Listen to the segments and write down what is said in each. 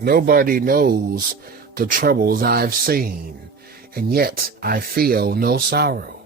Nobody knows the troubles I've seen, and yet I feel no sorrow.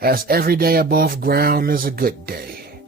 As every day above ground is a good day.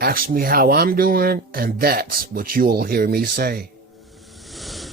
Ask me how I'm doing, and that's what you'll hear me say.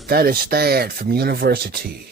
That is Thad from university.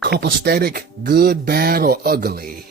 Copacetic, good, bad, or ugly.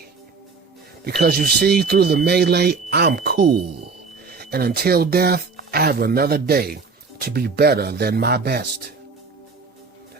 Because you see, through the melee, I'm cool. And until death, I have another day to be better than my best.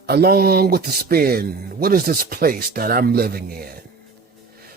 Along with the spin, what is this place that I'm living in?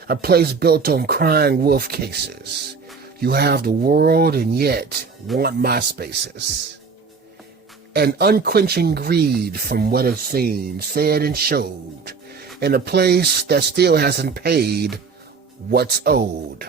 A place built on crying wolf cases. You have the world and yet want my spaces. An unquenching greed from what I've seen, said and showed, in a place that still hasn't paid what's owed.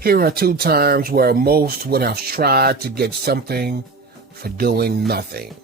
Here are 2 times where most would have tried to get something for doing nothing.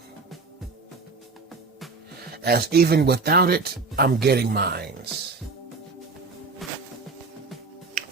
As even without it, I'm getting mines.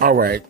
All right.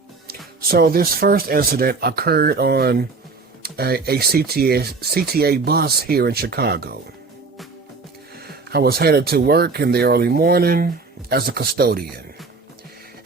So this first incident occurred on a CTA bus here in Chicago. I was headed to work in the early morning as a custodian.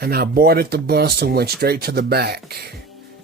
And I boarded the bus and went straight to the back.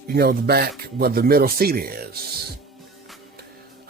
You know, the back where the middle seat is.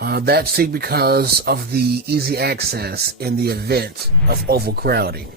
That seat because of the easy access in the event of overcrowding.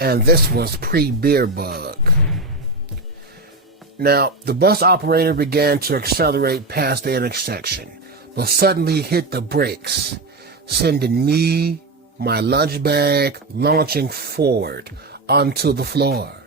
And this was pre-beer bug. Now, the bus operator began to accelerate past the intersection, but suddenly hit the brakes, sending me, my lunch bag, launching forward onto the floor.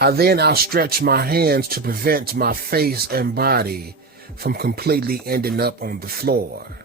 I then outstretched my hands to prevent my face and body from completely ending up on the floor.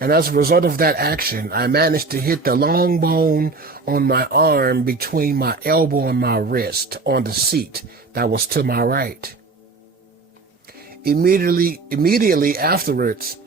And as a result of that action, I managed to hit the long bone on my arm between my elbow and my wrist on the seat that was to my right. Immediately afterwards,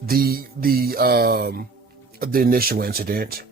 the initial incident,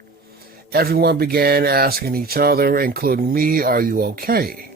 everyone began asking each other, including me, "Are you okay?"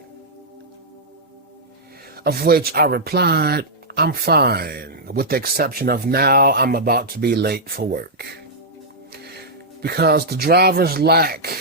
Of which I replied, "I'm fine, with the exception of now I'm about to be late for work." Because the driver's lack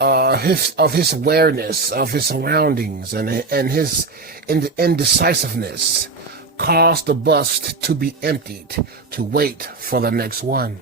of his awareness of his surroundings and his indecisiveness caused the bus to be emptied to wait for the next one.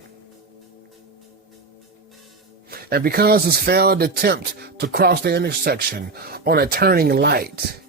And because his failed attempt to cross the intersection on a turning light,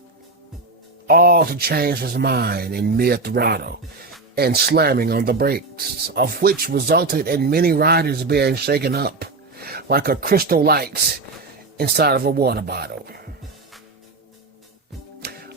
all to change his mind in mid-throttle and slamming on the brakes, of which resulted in many riders being shaken up like a crystal light inside of a water bottle.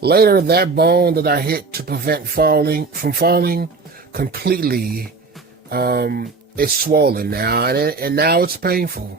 Later, that bone that I hit to prevent falling completely is swollen now, and now it's painful.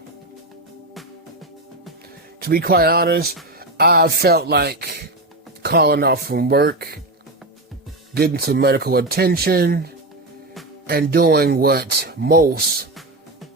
To be quite honest, I felt like calling off from work, getting some medical attention, and doing what most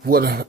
would have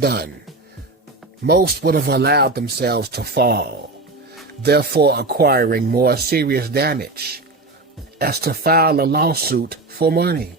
done. Most would have allowed themselves to fall, therefore acquiring more serious damage, as to file a lawsuit for money.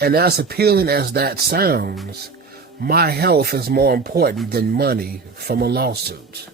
And as appealing as that sounds, my health is more important than money from a lawsuit.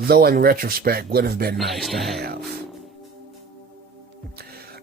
Though in retrospect, would have been nice to have.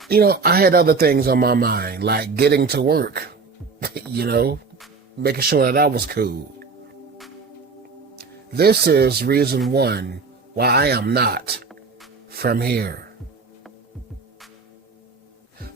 You know, I had other things on my mind, like getting to work, making sure that I was cool. This is reason 1 why I am not from here.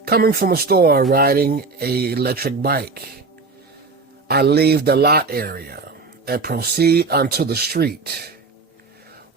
Coming from a store riding an electric bike, I leave the lot area and proceed onto the street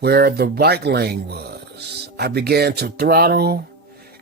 where the bike lane was. I began to throttle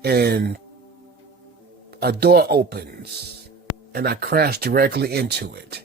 and a door opens and I crash directly into it,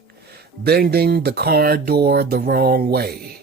bending the car door the wrong way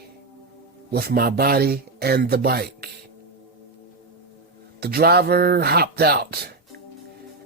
with my body and the bike. The driver hopped out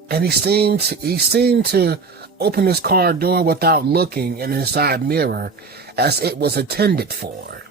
and he seemed to open his car door without looking in his side mirror as it was intended for.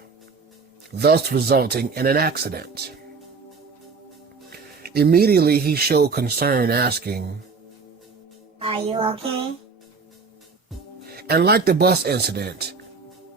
thus resulting in an accident. Immediately, he showed concern, asking, "Are you okay?" And like the bus incident,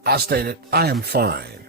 I stated, I am fine,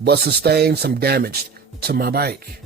but sustained some damage to my bike.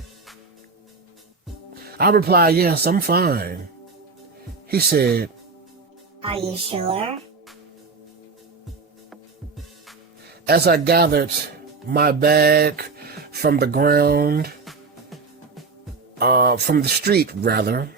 I replied, yes, I'm fine. He said, "Are you sure?" As I gathered my bag from the ground, from the street rather,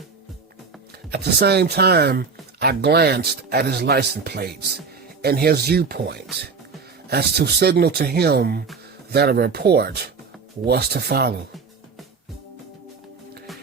at the same time, I glanced at his license plates and his viewpoint as to signal to him that a report was to follow.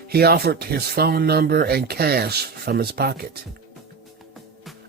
He offered his phone number and cash from his pocket.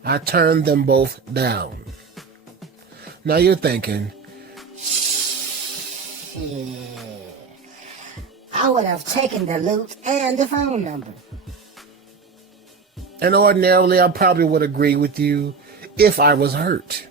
I turned them both down. Now you're thinking, shit, I would have taken the loot and the phone number. And ordinarily, I probably would agree with you if I was hurt.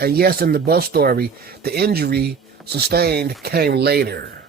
And yes, in the bus story, the injury sustained came later.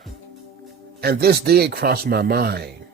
And this did cross my mind.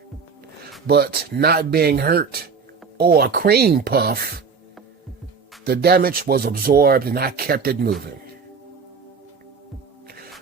But not being hurt or a cream puff, the damage was absorbed and I kept it moving.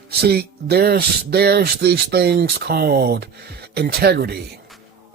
See, there's these things called integrity,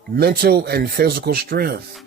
mental and physical strength,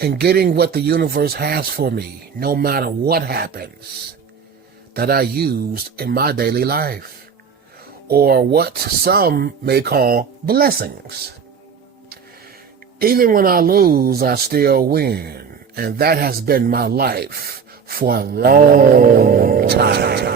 and getting what the universe has for me, no matter what happens, that I used in my daily life, or what some may call blessings. Even when I lose, I still win, and that has been my life for a long time.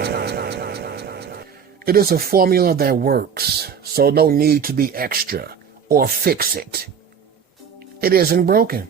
It is a formula that works, so no need to be extra or fix it. It isn't broken.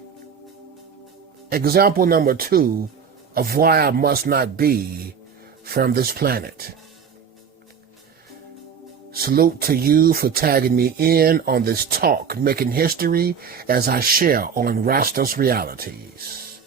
Example number 2 of why I must not be from this planet. Salute to you for tagging me in on this talk, making history as I share on Rastos Realities.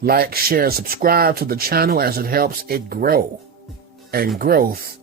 Like, share, and subscribe to the channel as it helps it grow. And growth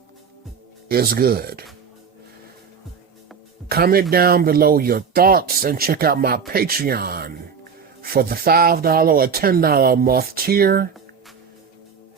is good. Comment down below your thoughts and check out my Patreon for the $5 or $10 a month tier,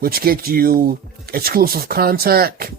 which gets you exclusive contact,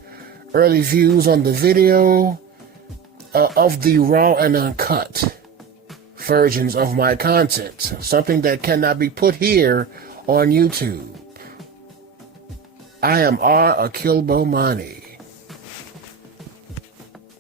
early views on the video of the raw and uncut versions of my content, something that cannot be put here on YouTube. I am R. Akilbomani.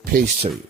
Peace to you.